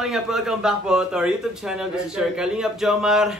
Kalingap, welcome back po to our YouTube channel. This is your Kalingap Jomar.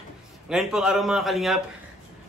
Ngayon pong araw mga Kalingap,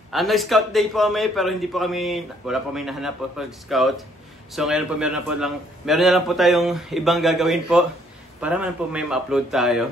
nag-scout day po kami pero hindi po kami, wala po may nahanap po pag-scout. So ngayon po meron na lang po tayong ibang gagawin po para man po may ma-upload tayo.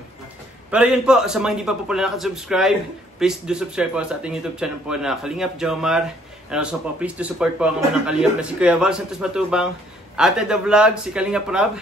Pero yun po, sa mga hindi pa po pala nakasubscribe, please do subscribe po sa ating YouTube channel po na Kalingap Jomar. And also po, please do support po ang mga Kalingap na si Kuya Val Santos Matubang, Ate The Vlog, si Kalingap Rab,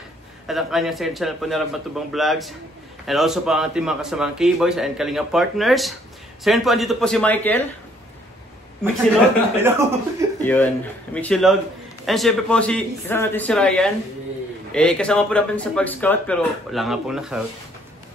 at ang kanyang second channel po na Rab Matubang Vlogs. And also po ang ating mga kasamang K-Boys and Kalingap Partners. So yun po, andito po si Michael. Mixilog. Hello. Yun, Mixilog. And syempre po kasama natin si Ryan. Kasama po natin sa pag-scout pero wala nga pong na-scout.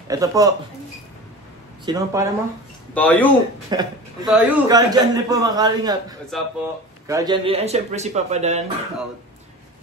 Ito po. Sino ang pangalan mo? Tayo! Ang tayo! Carl Janry po mga Kalingap. What's up po? Carl Janry. And syempre si Papa Dan.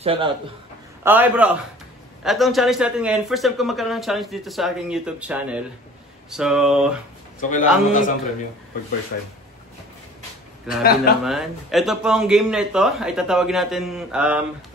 Shout out. Okay bro. Itong challenge natin ngayon, first time ko magkaroon ng challenge dito sa aking YouTube channel. So kailangan mo kasang premyo pag first time. Grabe naman. Ito pong game na ito ay tatawagin natin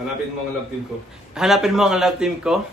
Hanapin mo ang love team ko. Hanapin mo ang love team ko.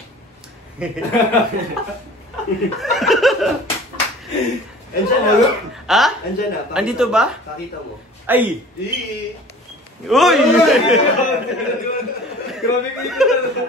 Andiyan na. Ha? Andiyan na. Andito ba? Kakita mo. Ay! Uy! Grabe kayo!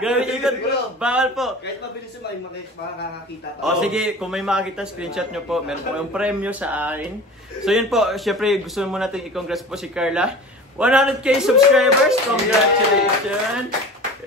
Grabe ikot. Bawal po. Kahit mabilis mo, makakakita pa. O sige, kung may makakita, screenshot nyo po. Meron po yung premyo sa akin. So yun po, syempre gusto mo natin i-congrats po si Carla. 100k subscribers! Congratulations!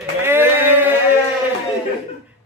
Hey!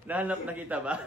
Nahanap, nakita ba?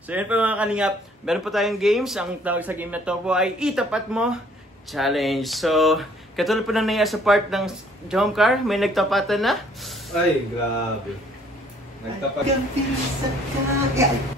So yun po mga Kalingap, meron po tayong games. Ang tawag sa game na to po ay Itapat Mo Challenge. So, katulad po na nangyari sa part ng jump car, may nagtapatan na. Ay, grabe. Nagtapat.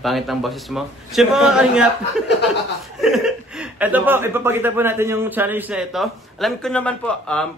Pangit ang boses mo. Siyempre mga Kalingap. Ito po, ipapakita po natin yung challenge na ito. Alam ko naman po,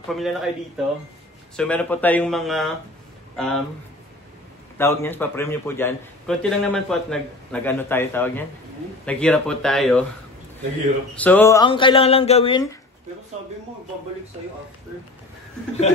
pamilya na kayo dito. So meron po tayong mga tawag niyan, papremyo po dyan. Kunti lang naman po at nag-ano tayo tawag niyan. Naghirap po tayo. Naghirap. So, ang kailangan lang gawin. Pero sabi mo, babalik sa'yo after.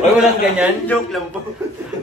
O walang ganyan. Joke lang po.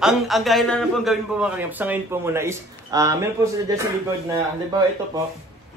ang kailangan po gawin po mga Kalingap sa ngayon po muna is, meron po sila dyan sa likod na, halimbawa ito po,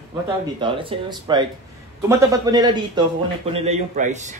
matawag dito, let's say yung Sprite. Kung matapat po nila dito, kukunin po nila yung price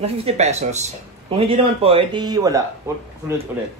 na 50 pesos. Kung hindi naman po, edi wala. Ulit.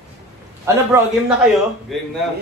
Ano bro, game na kayo? Game na.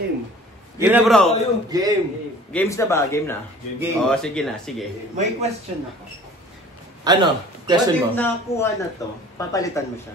Game na bro. Game. Games na ba? Game na? Game. Oo, sige na, sige. May question ako. Ano? Question mo? What if nakuha na to, papalitan mo siya?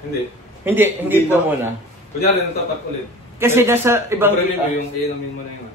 Hindi po muna. Kunyari, natapat ulit. Kasi nasa ibang Premyo kita. mo yung iinamin mo na yun.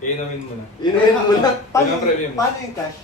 Iinamin mo na. Yun mo na. Yun ang premium. Paano yung cash?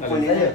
Kukunin niya.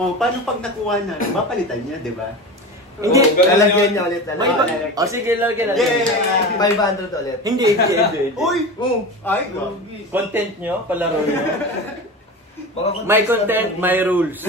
O, paano pag nakuha na, papalitan niya, di ba? Hindi. Lalagyan niya ulit. O sige, lalagyan natin. Yay! 500 ulit. Hindi. Uy! Ay, Content nyo, palaro nyo. May content, may rules.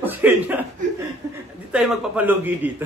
Okay na. Hindi tayo magpapalugi dito.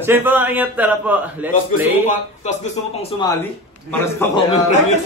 Sige po mga Kalingap, tara po. Let's play. Tapos gusto mo pang sumali? Para sa comment premyo.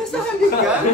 kasali ka?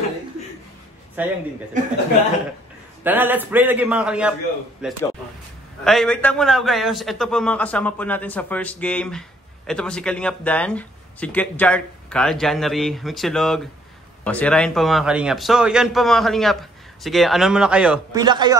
Sayang din kasi. Tara, let's play the game mga Kalingap. Let's go. Ay, wait lang muna guys. Ito po mga kasama po natin sa first game. Ito po si Kalingap Dan, si Carl Janry, Mixilog, o si Ryan po mga Kalingap. So, yan po mga Kalingap. Sige, ano muna kayo? Pila kayo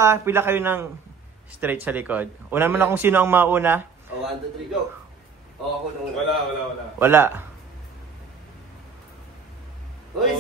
ng straight sa likod. Unan muna kung sino ang mauna. 1, 2, 3, go! O, ako nung Wala. Uy,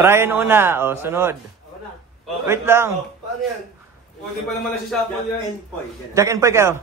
Ryan una. O, sunod. Ako na. Wait lang. Paano yan? Hindi pa naman nasishuffle Jack yan. and Poy. Jack and Poy kayo.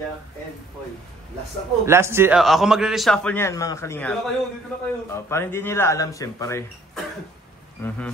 Jack and Poy. Last ako. Last, ako magre-reshuffle niyan mga Kalingap. Dito na kayo. Para hindi nila alam siyempre.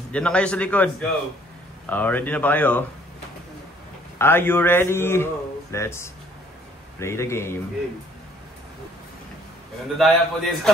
Diyan na kayo sa likod. Let's go. Ready na ba kayo? Are you ready? Go. Let's play the game. Ganun dadaya po dito.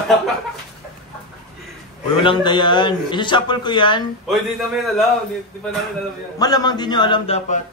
Uy, walang dayan. Isa-shuffle ko yan. Uy, di namin alam. Di pa namin alam yan. Malamang din nyo alam dapat.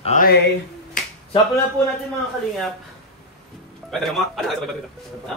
Okay. Shuffle na po natin mga Kalingap. Pwede ka mga. Ha?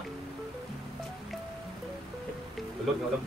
Ulog, ulog.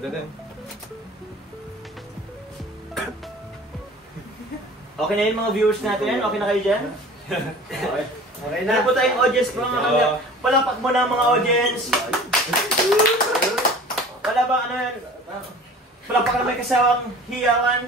Dada. Okay na yun mga viewers natin. Okay na kayo dyan? Okay. Okay na. Meron po tayong audience mga Kalingap. Palakpak mo na mga audience. ba ano yan? Palakpakan may kasawang hiyawan.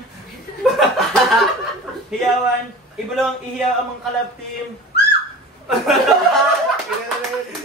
Hiyawan. Iba lang ihiyaw ang mga kalab team.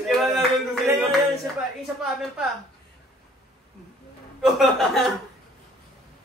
Iba na yun kung sino. Isa pa, meron pa.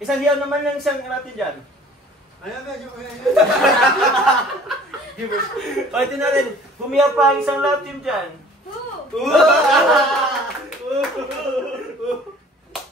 Isang hiyaw naman lang isang natin dyan. O, ito na rin. Humiyaw pa ang isang love team dyan.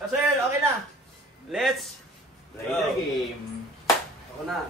Asel, okay na. Let's play the game. Ako na.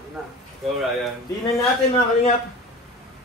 Go, Ryan. Tingnan natin mga kalingap.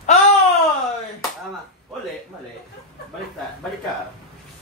Oy! Tama. Mali. Balik ka.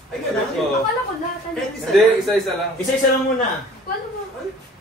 Ay, ganun. Oo. Akala ko lahat. Hindi, isa-isa lang. Isa-isa lang muna. Paano mo?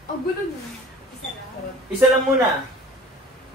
Ang gulo niya. Isa lang. Isa lang muna.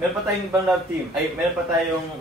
Meron pa tayong ibang love team. Ay, meron pa tayong...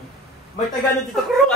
May Tagalog dito. Kurong!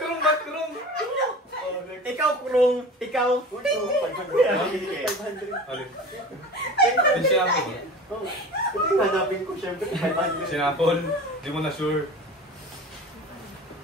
Kurong ba't kurong? Ikaw, kurong. Ikaw. Alin? Siya ako. Ito yung hanapin ko, syempre, 500. Sinapol. Di mo na sure.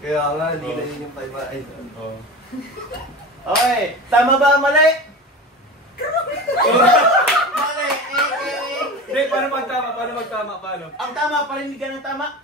Kaya nga, hindi na yun yung 5. Ay, Oo. Okay. Tama ba? Mali? Mali. Hindi, paano magtama? Paano? Ang tama, parinig ka ng tama.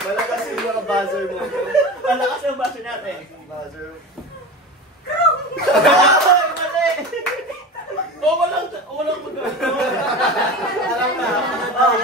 malakas yung mga buzzer mo. Ang lakas ng baso natin. Buzzer. Mali. Walang magagawa.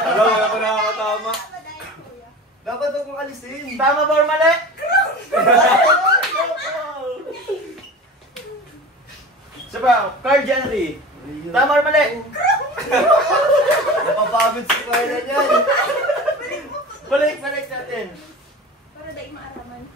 Wala ko nakakatama. Dapat akong alisin. Tama ba or mali? Saba, Carl Henry. Tama or mali? Napapagod si Carla niyan. Balik natin. Para dahil maaraman.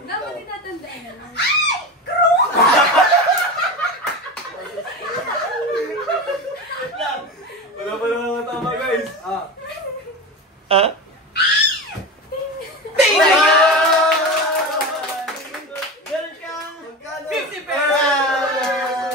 Dapat tinatandaan na. Wala pa nakakatama, guys. Ah? Meron kang Magkano? 50 pesos!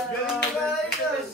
Galing mo guys.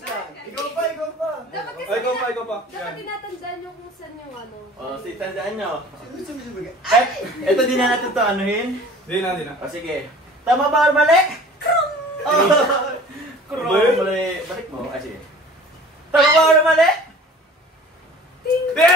Ikaw pa. Dapat kasi Ay, ikaw pa. dapat Yan. tinatandaan nyo kung saan yung ano. Tandaan nyo. Sino sumibigay? Ito din na natin to anuhin. Di na. O sige. Tama ba or mali? Krong! Ba? Mali. Balik mo. Ah, sige. Tama ba or mali? Di!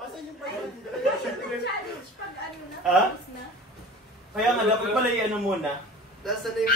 Asan yung 500? Challenge pag ano na. Ha? Tapos na. Kaya nga, dapat pala ano muna. Nasaan na yung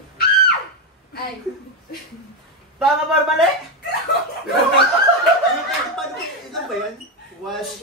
500? Ay. Tama ba or mali? Ilan ba yan?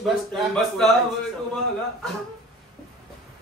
Basta. Basta, ikaw bahala.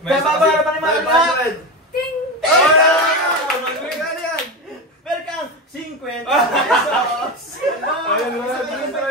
Tama ba or mali mga kalingap? 500. Ting! Magkano yan? Meron kang 50 pesos.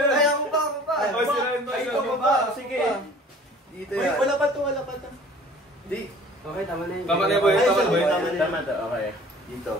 Ay, ako pa. Ay, sirain pa, Ay, sirain ikaw pa. ba? Sige. Dito Wait, yan. wala pa to. Di. Okay, tama na yun. Tama na boy, tama na boy. Tama to, okay. Dito.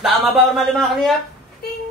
Tama ba or mali mga kalingap? Ting!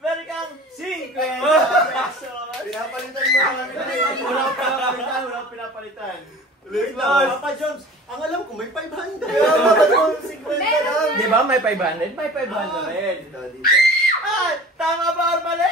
Meron kang 50 pesos. Pinapalitan mo naman. Wala akong pinapalitan. Wait lang. Papa Jones, ang alam ko may 500. Kaya ba't mo 50 lang? Di ba may 500? May 500. Dito, dito. Ah, tama ba or mali?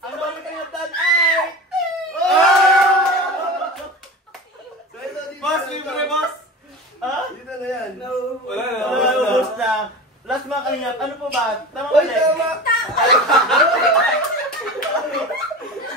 Ang mga kalingap ay... Boss, libre boss! Ha? Dito na yan. Wala na. Ubus na. Last mga kalingap, ano po ba? Tama Uy, mali? tama!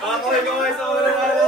Ako, ikaw ay sa unang ano.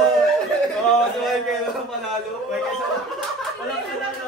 Oo, sabay kayo sa panalo. Walang panalo.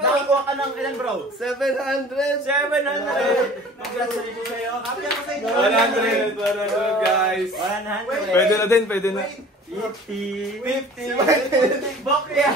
Nakakuha ka ng ilan bro? 700! 700! Congratulations sa'yo. Happy ako sa inyo. 100 guys. 100. Pwede na din, pwede na. 50. 50. Bokya.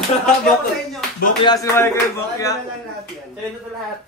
Happy ako sa inyo. Bokya si Michael, bokya. Ano na lang natin? Sa'yo na ito lahat.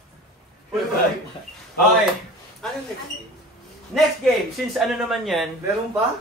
Okay. Ano next game? Next game. Since ano naman yan? Meron pa?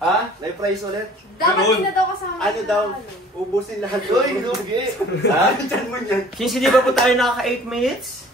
Ha? May prize ulit? Dapat Ganun. din na daw kasama. Ano daw? Ubusin lahat. Uy, lugi! Ha? Diyan mo yan. Since hindi ba po tayo nakaka 8 minutes?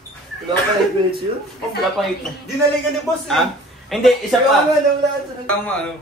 Wala pa 8 minutes yun? Wala pang 8 minutes. Dinalay ka ni boss eh. Ha? Hindi, isa Kaya pa. nga, nawala sa Tama ano.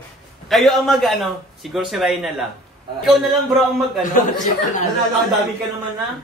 Kayo ang mag-ano, siguro si Ryan na lang. Ikaw na lang bro ang mag-ano. Ang dami ka naman na.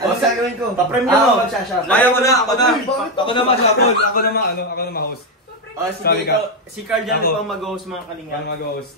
Ano gagawin ko? Paprem mo. Kaya ko na, ako na. Ako na ma-shuffle. Ako na ma-host. Sige, Sorry ikaw, ka. si Carl dyan Ako. po ang mag-host mga kalingap. Ano mag-host?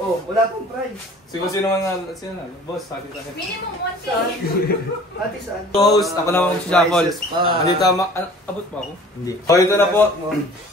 Oh, wala pong prize. Sino man, sino na? Boss, hati tayo. Minimum 1K. Ate saan? Host, ako naman mag-shuffle. Prizes pa. Andito, abot pa ako? Hindi. So ito na po.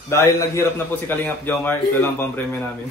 Dahil naghirap na po si Kalingap Jomar, ito lang po ang premyo namin.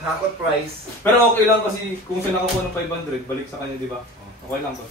Hakot prize. Pero okay lang kasi kung siya nakakuha ng 500, balik sa kanya, di ba? Okay lang to.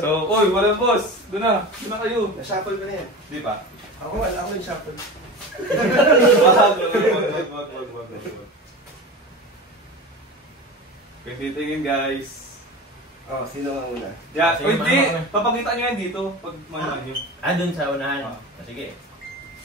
So, oy, walang boss. Doon na kayo. Na-shuffle ko na yan. Di ba? Ako wala ako yung shuffle. Wag. Tingin guys. Oh, sino ang una? Yeah, Sige, hindi. mama. Papakita nyo yan dito pag manuhan nyo. Dun sa unahan. Sige.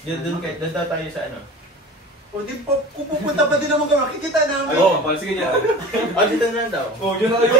Dun daw tayo sa ano. O di pa, kung pupunta pa din naman kami, makikita namin. Oo, sige niya. Dito na lang daw. Oh, yun na kayo.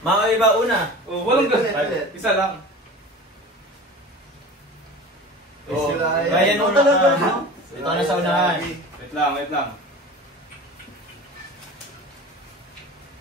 Mga iba una. Oh, walang Ulit. isa lang. Oh, Ryan. Ryan Ito una talaga, ka. no? Ito na sa unahan. Wait lang.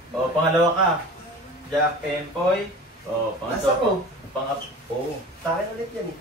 Oh, pangalawa ka. Jack Empoy. Oh, Nasa ko. Oh. Sa akin ulit yan eh.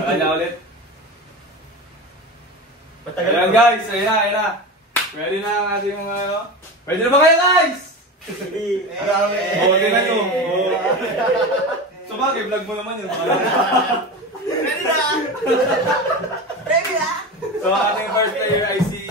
Kaya ulit. Matagal Ayan pa. guys, ayan na. Pwede na ang ating mga ano. Pwede na ba kayo guys? Marami. Oo, tingnan nyo. Oo. So bagay, vlog mo naman yun. So ating first player ay si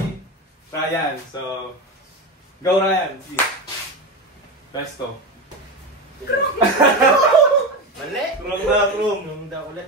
Ryan. So, go Ryan. Si Presto. Mali. Room. Nung daw ulit.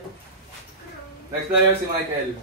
Next player si Michael.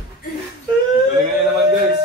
Galingan nyo naman guys.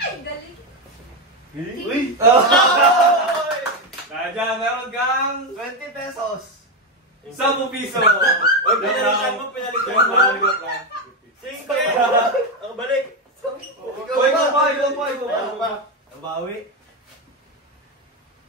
Ay, galing. Uy! Kaya meron kang 20 pesos. 10 piso. Oy, pinalikan mo. Sing pa. Ako balik. Ikaw pa. Ang bawi.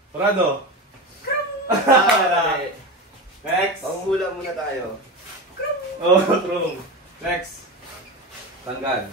Torado. Next. Panghula muna tayo. Oh, true. Next. Tanggal.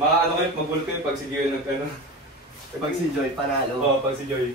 Ano kayo, magulo kayo pag si Gio nag-ano. Pag si Joy panalo. Oo, pag si Joy.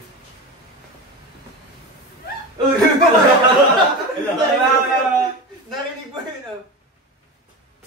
Narinig mo yun, ah.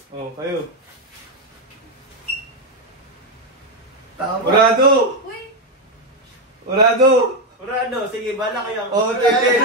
Oh, kayo. Tama. Torado! Uy, Torado! Urano, sige, bala kayo. Oh, ting.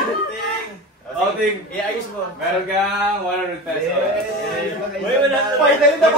Oh, ting. Iayos mo. Meron kang 100 pesos. Yay! Uy, wala na. Pwede tayo na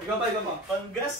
Ikaw pa. Panggas.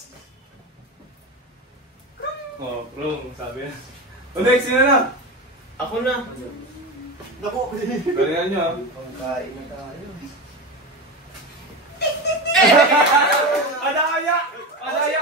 Oh, wrong, sabi na. O, next, sino na? Ako na. Naku, Galingan nyo, ha? Pangkain na tayo.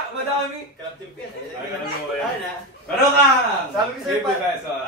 Madami! Crafting pen. Ay, ano mo yan? Ano? Meron ka! Sabi ko sa'yo, 50 pesos.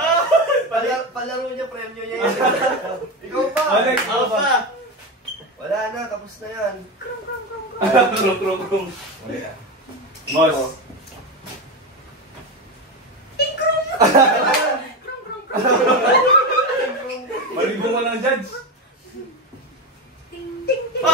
Palaro niya, premyo niya yan. Ikaw pa. Oh, next, Ako pa. Wala na, tapos na yan. Krong. Boss. krong. Maligo mo lang, Judge. Ting, ting, ting.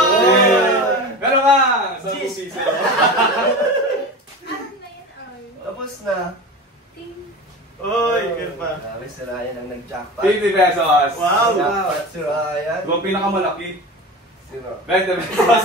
Meron ka! 10 Jeez. piso. Alam na yan, ay. Tapos na. Ting. Uy, ganun pa. Grabe, si Ryan ang nag-jackpot. 50 pesos. Wow. Jackpot si Ryan. Ito ang pinakamalaki. Sino? 20 pesos.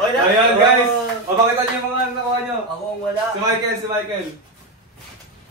Oy, na. Ayan, guys. Mapakita niyo yung mga nakuha niyo. Ako ang wala. Si Michael.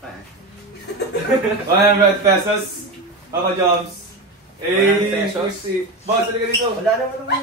100 pesos. Papa Jobs. 100 pesos. Boss, halika dito. Wala naman naman.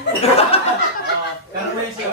Kano mo yun siya?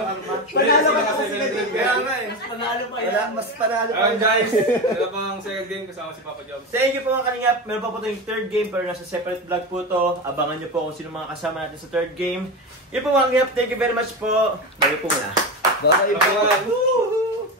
panalo ka kasi Second ka game. din. Kaya nga eh. Mas panalo pa Wala, yan. mas panalo pa. Ayan guys, ito pang second game kasama si Papa Jobs. Thank you po mga kalingap. Meron pa po ito yung third game pero nasa separate vlog po to. Abangan nyo po kung sino mga kasama natin sa third game. Yun po mga kalingap. Thank you very much po. Balik po muna. Bye-bye po.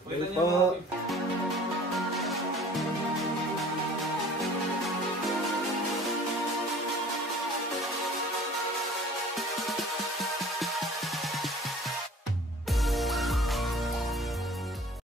Pakita niyo yung mga